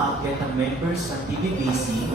umaakyat ng members ng TVBC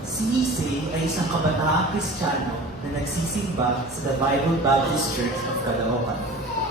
si Isay ay isang kabataang Kristiyano na nagsisimba sa The Bible Baptist Church of Caloocan.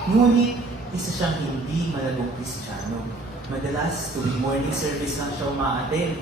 Ngunit, isa siyang hindi malagong Kristiyano. Madalas, tuwing morning service lang siya umaattend.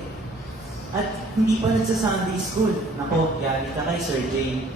At hindi pa nagsa-Sunday school. Nako, yari ka kay Sir Jay.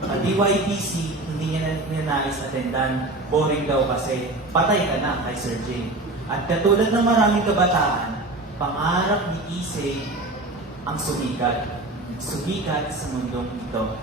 At DYPC, hindi niya nais attendan. Boring daw kasi, patay ka na kay Sir Jay. At katulad ng maraming kabataan, pangarap ni Isay ang sumikat. Sumikat sa mundong ito.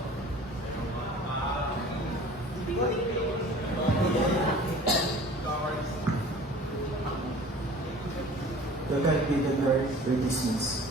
The God be the Lord for dismiss.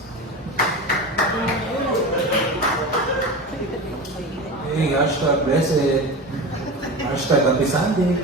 Hey, hashtag blessed. Hashtag happy Sunday.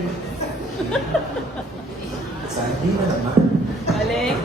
Sunday na naman. Galing.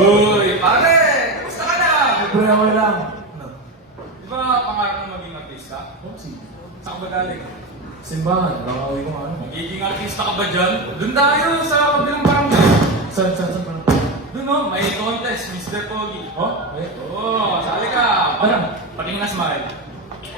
Uy, pare! Kamusta ka na? Libre ako lang. Ano? Di ba pangarap mo maging artista? Oh, sige. Saan ka ba galing? Simbahan. Baka uwi ko ano. Magiging artista ka ba dyan? Doon tayo sa kabilang barangay. Saan? Parang? Doon o, may contest, Mr. Pogi. Oh? Eh? Oo, sali ka. Ano? Patingin na smile.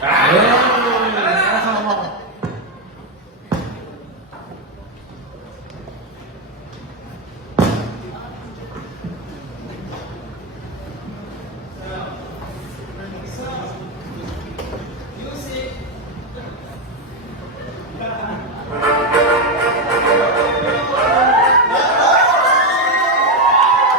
Nasama ko.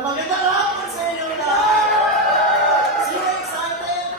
Magandang hapon sa inyo lahat! Sino excited?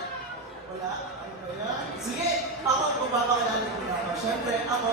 Wala? Ano ba yan? Sige, ako ang papapakilala ko na ako. Siyempre, ako,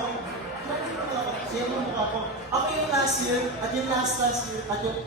siya yung mukha ko. Ako yung last year, at yung last year, at yung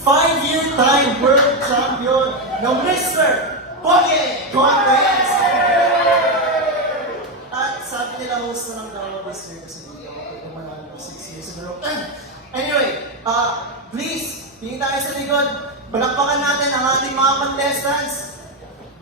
5-year time world champion ng Mr. Pogi Contest! At sabi nila host na lang daw ako this year kasi hindi ako manalo ng 6 years in a row. Anyway, please, tingin tayo sa likod. Palakpakan natin ang ating mga contestants.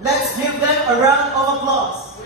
Let's give them a round of applause.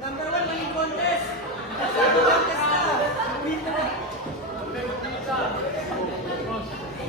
Number 1 maging contest.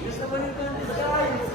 Gusto mo yung contest, guys?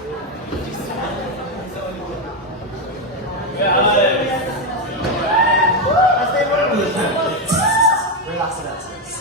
Relax.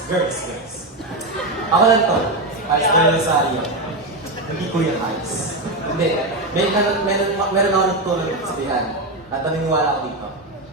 Girls. Ako lang to. As per Rosario. Hindi ko yung eyes. Hindi. Meron ako nagtulong sabihan. At naniniwala ako dito.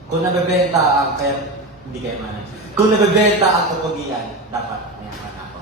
Kung nabebenta ang kaya... Hindi kayo manan. Kung nabebenta ang kapugian, dapat mayaman ako.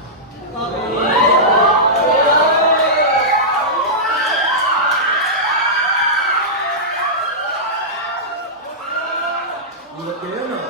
Gulat kayo, no?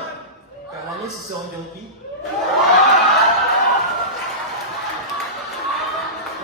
Kala niyo si Song Joong-ki?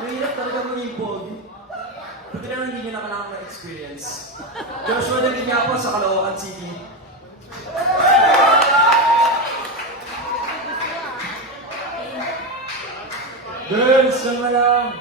Ang hirap talaga maging pogi. Buti naman hindi nyo na kailangan ma-experience. Joshua na rin niya po sa Caloocan City. Girls, kalma lang.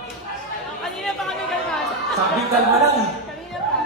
Kanina pa kami kalmado. Sabi kalma lang eh. Kanina pa.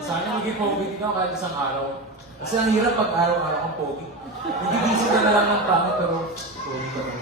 Sana maging pogi ka kahit isang araw. Kasi ang hirap pag araw-araw kang pogi. Nagigising ka na lang ng pangit pero pogi ka rin.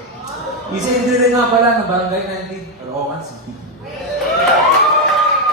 Isi-entry rin nga pala ng Barangay 19, Caloocan City.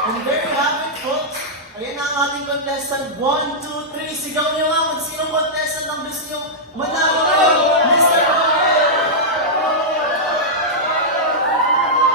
And there you have it, folks. Ayan na ang ating contestant. 1, 2, 3. Sigaw niyo nga kung sino contestant ang gusto niyo manalo kayo. Mr. Pogi!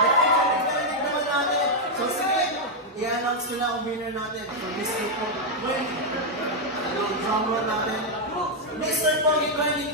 I think narinig naman natin. So sige, i-announce nyo na ang winner natin for Mr. Pogi. Win! Ano ang drum roll natin? Mr. Pogi 2023.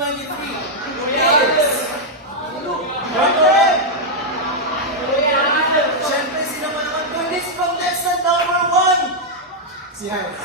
Siyempre, sila pa naman to. This contestant number 1. Si Hans.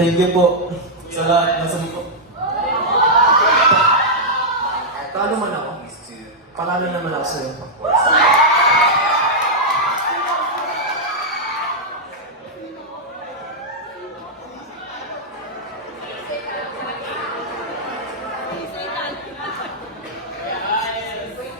Thank you po sa lahat ng sumpo. Talo man ako. Panalo naman ako sa'yo.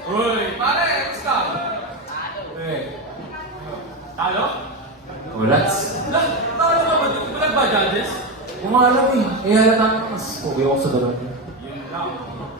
Uy, pare, kamusta? Eh, Talo? ulats. Talo ka ba? Bulag ba, judges? Kung alam eh, halata ko mas pogi ako sa dalawang. Yun lang.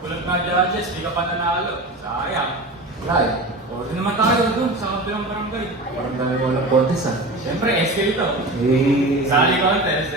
Bulag nga, judges. Di ka pa nanalo. Sayang. Wala eh. Order naman tayo dun sa kabilang barangay. Parang dami mo walang contest ah. Siyempre, SK ito. Eh. Sali contest.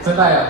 Saan tayo?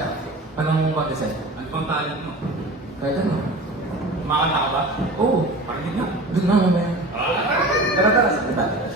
Anong contest eh? Ano pang talent mo? Kahit ano. Kumakanta ka ba? Oo. Parinig na. Doon na mamaya. Tara, saan tayo?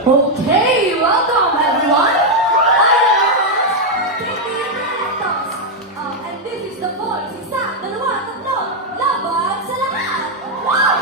Okay, welcome everyone. I am your host, Katie Mentos. And this is the voice, isa, dalawa, tatlo, laban sa lahat. Wow!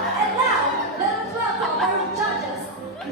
And now, let us welcome our judges,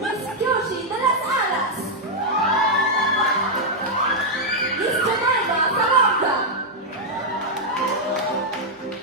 Miss Kyoshi de las Alas, Miss Jemima Saranga,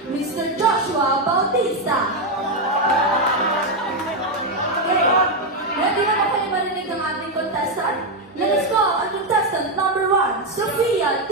Mr. Joshua Bautista. Okay, ready na ba kayo marinig ng ating contestant? Let us call ang contestant number 1, Sophia D.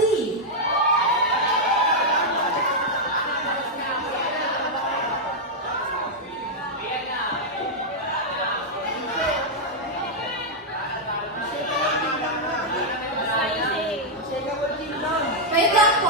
Wait lang po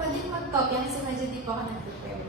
pwede mo mag-talk yan kasi medyo di pa ako nag-prepare.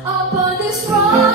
Upon this rock,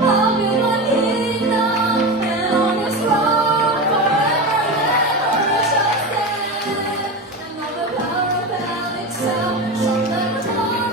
I'll be my kingdom, and on this rock, forever we shall stand. And all the power of hell itself shall never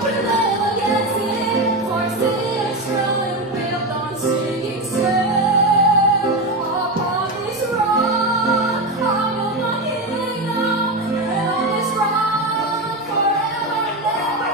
prevail against it. For sin is strong and built on sinking sand. Upon this rock, I'll build my kingdom, and on this rock, forever and ever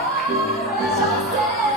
we shall stand.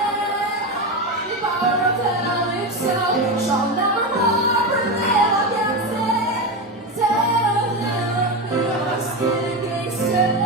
The power of hell itself shall never more prevail against it. Tell them we are sinking sand.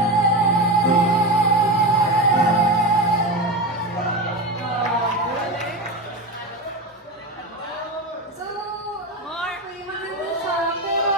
So, okay, maganda siya. Pero,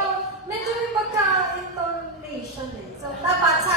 medyo may pagka-intonation eh. So, dapat sa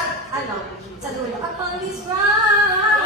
dulo. Upon this round.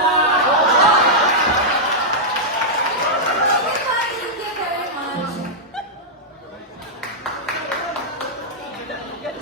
Okay, fine. Thank you very much.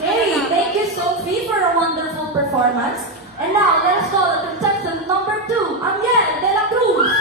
Hey, thank you, Sophie, for a wonderful performance. And now, let us call the contestant number 2, Angel de la Cruz.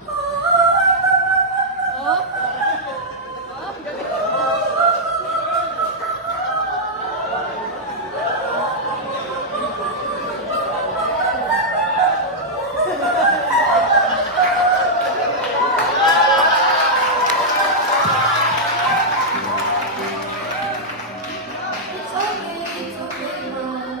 It's okay, man.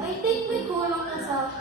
I think may kulang na sa...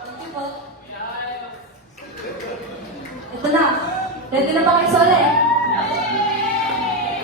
Thank you po. Ito na. Ready na ba kayo sa uli?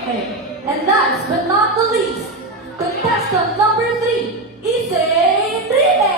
Okay. And last but not the least, contestant number 3 is Isay Enrile!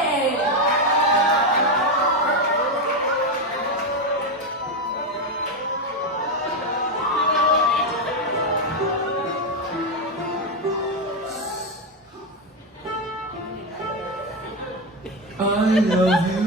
I love you.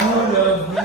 You love me.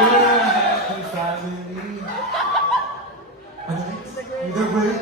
We're a happy family. Ano next? With a bird?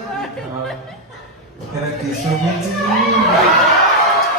Can I kiss you me too?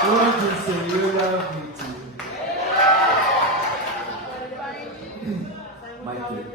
Won't you say you love me too? My turn.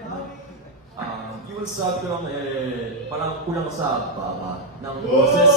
Yung sabi ko lang, parang kulang sa baba ng boses.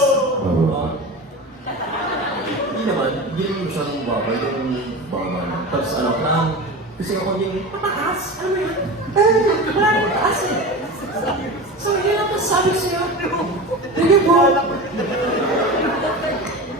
Hindi naman masyadong baba, yung baba lang. Tapos ano, parang kasi ako yung mataas, ano mo yan? Wala na mataas eh. So, yun ang masasabi sa'yo. Sige po.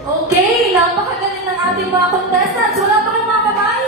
Okay, napakagaling ng ating mga contestants. Wala pa kayong mga kamay?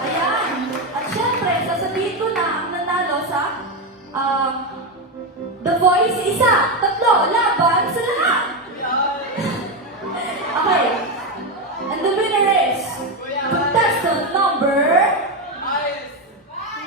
Ayan. At syempre, sasabihin ko na ang nanalo sa The Voice isa, tatlo, laban sa lahat. Okay. And the winner is contestant number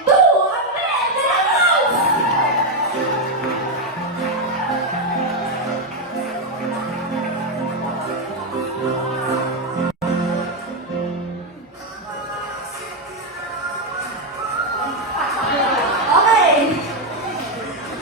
2, Ahmed de la Cruz! Okay.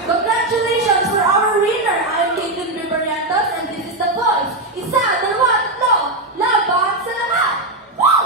Congratulations for our winner. I'm Caitlin Ribarrientos and this is The Voice. Isa, dalawa, tatlo, laban sa lahat! Woo!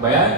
Bayan?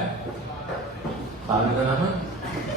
Talo na naman.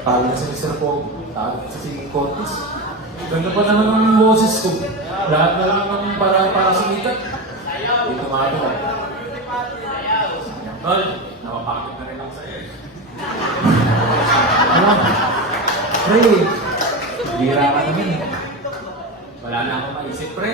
Talo na si Mr. Pogo. Talo na sa singing contest. Ganda pa naman ang boses ko. Lahat na lang ng para sumikat. Ito mga ito. Tol, napapakit na rin ako sa'yo eh. Ano? Pre, bira ka naman eh. Wala na akong maisip, pre.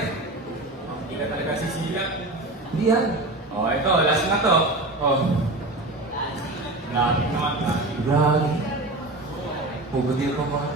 Hindi ka talaga sisilat. Hindi yan. Oh, ito, last na to. Oh, Lagi naman. grabe. Pagdating ko mga.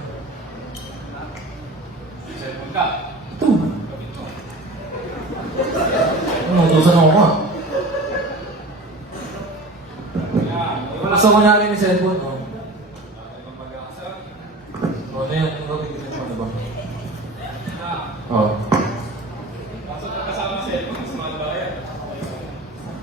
Cellphone ka. Ito. Ano, utusan ako ka. Yan. Wala sa kunyari ni cellphone. Oh. Ibang mag-asa. Oh, ano yan? Ano gawin ko ano ba? Ah, Oh. pasok ka kasama sa cellphone, mas mahal ba yan?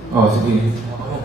Oh, sige. Ano?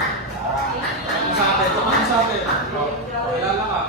Ano sa atin? Ito ano sa atin? Oh, kilala ka.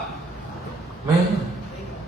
Men,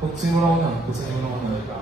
pagsin mo lang ako na. Pagsin mo lang ako na.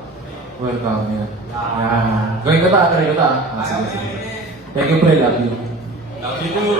Welcome, yan. Yan. Gawin ka ta, try ka ta. Ah, sige, sige. Thank you, pre. Love you. Love you too.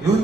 Yun.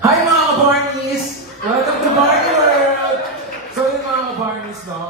Hi mga ka-Barneys! Welcome to Barney World! So yun mga ka-Barneys, no?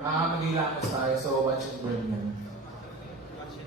Mag-ilamos tayo, so watch and burn yan.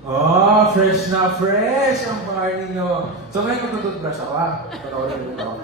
Oh, fresh na fresh ang Barney nyo. So ngayon magtututbrush ako ha. Panoorin mo ako.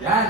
Yan.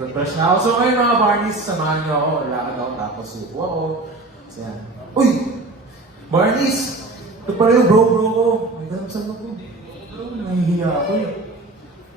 Toothbrush na ako. So ngayon mga Barneys, samahan nyo ako. Lakad ako, tapos supo ako. So yan. Uy! Barneys! Ito pala yung bro ko. May ganap ko. Nahihiya ako eh.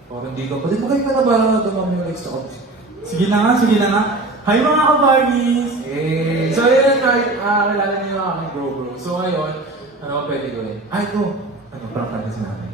Parang hindi ka pa. Di ba kayo panabalang na tumami yung extra option? Sige na nga, sige na nga. Hi mga ka-Barneys! Eh, so yun, kilala niyo yung aking bro. So ngayon, ano ba pwede gawin? Ay, ito. Ano, parang-practice natin.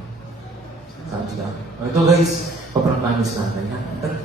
Sabi sila. Oh, ito guys, paparang-practice natin. Ha? Tara.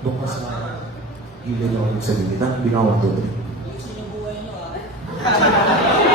Doon ka sa gilid ako magsabihin. Tara, binawa 2, 3.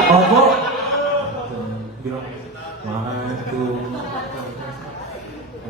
Opo! Binawa. 1, 2,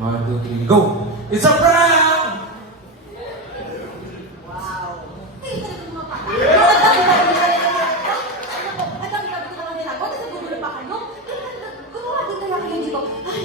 1, 2, 3, go! It's a prank! Ay, talagang mga pa. Ang dami-dami ko naman ginagawa. Tapos nagugulo pa kayo. Gumawa din kaya kayo dito. Ay,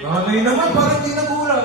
Nanay naman, parang hindi nagulat.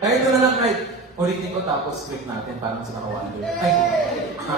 Eh, ito na lang, Knight. Ulitin ko tapos script natin, parang sa nakawala. Ay,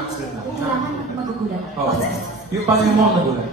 script natin. kailangan magugulat. Oo. Yung paano yung mga nagulat?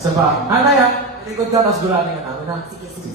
Isa pa. Anay, Likod ka, tapos gulatin ka namin, ha? Sige, sige.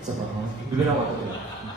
Isa pa, ha? Bibigyan ako ito.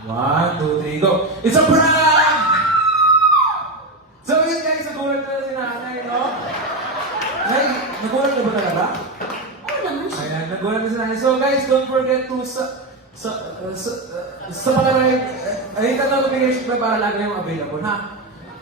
1, 2, 3, go! It's a prank! So yun guys, nagulat na si nanay, no? Nay, nagulat ka ba talaga? Oo naman siya. Ayan, nagulat na si nanay. So guys, don't forget to sa mga ride, ay tatang notification ba para lagi yung available, ha?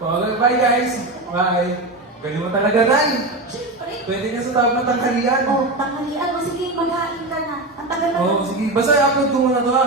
Okay, bye guys! Bye! Galing mo talaga, Nay! Siyempre. Pwede ka sa tawag ng tanghalian. Oh, tanghalian mo. Sige, maghain ka na. Ang tagal na. Oo, sige. Basta i-upload ko muna to, ha?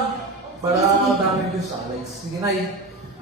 Para Sige. dami ko sa Alex. Sige, Nay.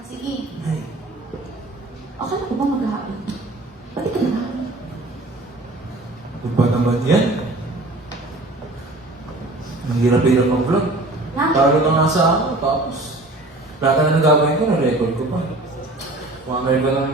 Ah, sige. Nay. Akala ko ba maghain? Ba't ka maghain? Ano ba naman yan? Ang hirap-hirap ng vlog. Ha? Paro na nga sa ako, tapos lahat na nagagawin ko, na-record ko pa. Kung meron ka ng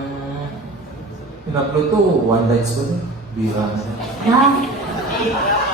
in-upload to, 1 likes ko na. Bira na yan. Ha?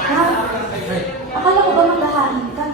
Ha? Nay, Akala ko ba maghahain ka?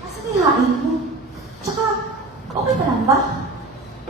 Asa may hain mo? Tsaka, okay ka lang ba?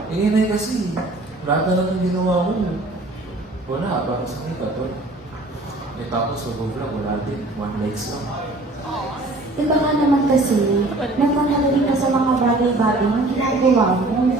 Nay kasi, lahat na lang ang ginawa ko. Wala, baka sa kita to. Eh tapos, mag-vlog, wala din. 1 likes lang. Iba nga naman kasi, nagmamadali ka sa mga bagay-bagay na ginagawa mo.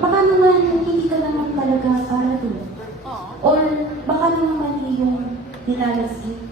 Baka naman hindi ka naman talaga para doon. Or baka naman yung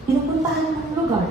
pinupuntahan ng lugar.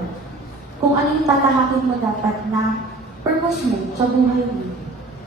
Kung ano yung tatahakin mo dapat na purpose mo sa buhay mo.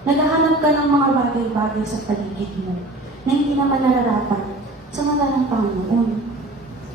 Naghahanap ka ng mga bagay-bagay sa paligid mo na hindi naman nararapat sa mata ng Panginoon.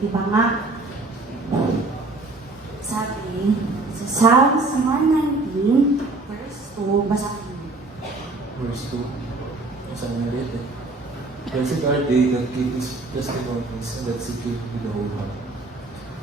Di ba nga? Sabi, sa Psalms 119, verse 2, basahin mo. Verse 2. Saan nga rin eh. Blessed are they that keep his testimonies and that seek him with the whole heart.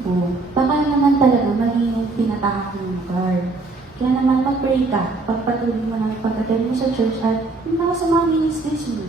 Oo. Baka naman talaga mali yung pinatahak ng lugar. Kaya naman mag-pray ka, pagpatuloy mo ng pag-attend mo sa church at yung mga sa mga ministries mo.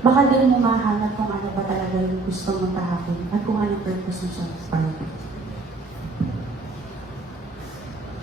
Baka doon mo mahanap kung ano ba talaga yung gusto mong tahakin at kung ano yung purpose mo sa Panginoon.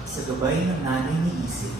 Sa gabay ng nanay ni Isay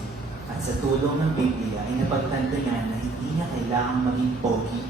at sa tulong ng Biblia ay napagtandayan na hindi niya kailangang maging pogi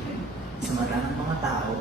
sa mata ng mga tao,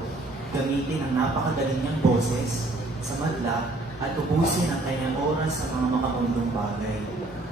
gamitin ang napakagaling niyang boses sa madla at ubusin ang kanyang oras sa mga makakundong bagay.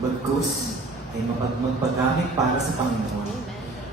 Bagkus ay magpagamit para sa Panginoon.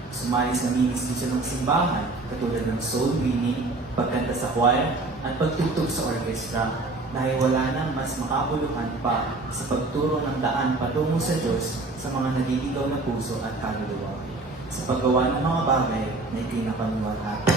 Sumali sa ministry ng simbahan katulad ng soul winning, pagkanta sa choir at pagtugtog sa orkestra dahil wala nang mas makabuluhan pa sa pagturo ng daan patungo sa Diyos sa mga naliligaw na puso at kaluluwa sa paggawa ng mga bagay na ikinapaniwalhati.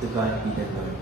To God be the glory.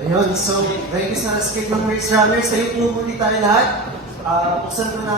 Ayun, so, dahil sa na-skip ng race runners, tayo po muli tayo lahat. Buksan mo na